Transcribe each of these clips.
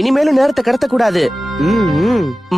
இனிமேலும் நேரத்தை கடத்த கூடாது.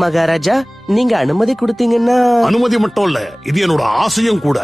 மகாராஜா, நீங்க அனுமதி கொடுத்தீங்கன்னா. அனுமதி மட்டும் இல்ல, இது என்னோட ஆசையும் கூட.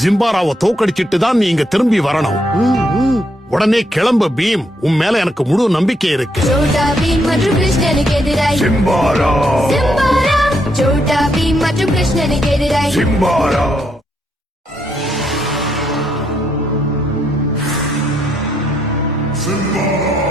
ஜிம்பாராவை தோக்கடிச்சிட்டு தான் நீ இங்க திரும்பி வரணும். உடனே கிளம்ப பீம், உன் மேல எனக்கு முழு நம்பிக்கை இருக்கு. சோட்டா பீம் மற்றும் கிருஷ்ணனுக்கு எதிராய் ஜிம்பாரா, சிம்பாரா. சோட்டா பீம் மற்றும் கிருஷ்ணனுக்கு எதிராய் ஜிம்பாரா. சிம்பாரா.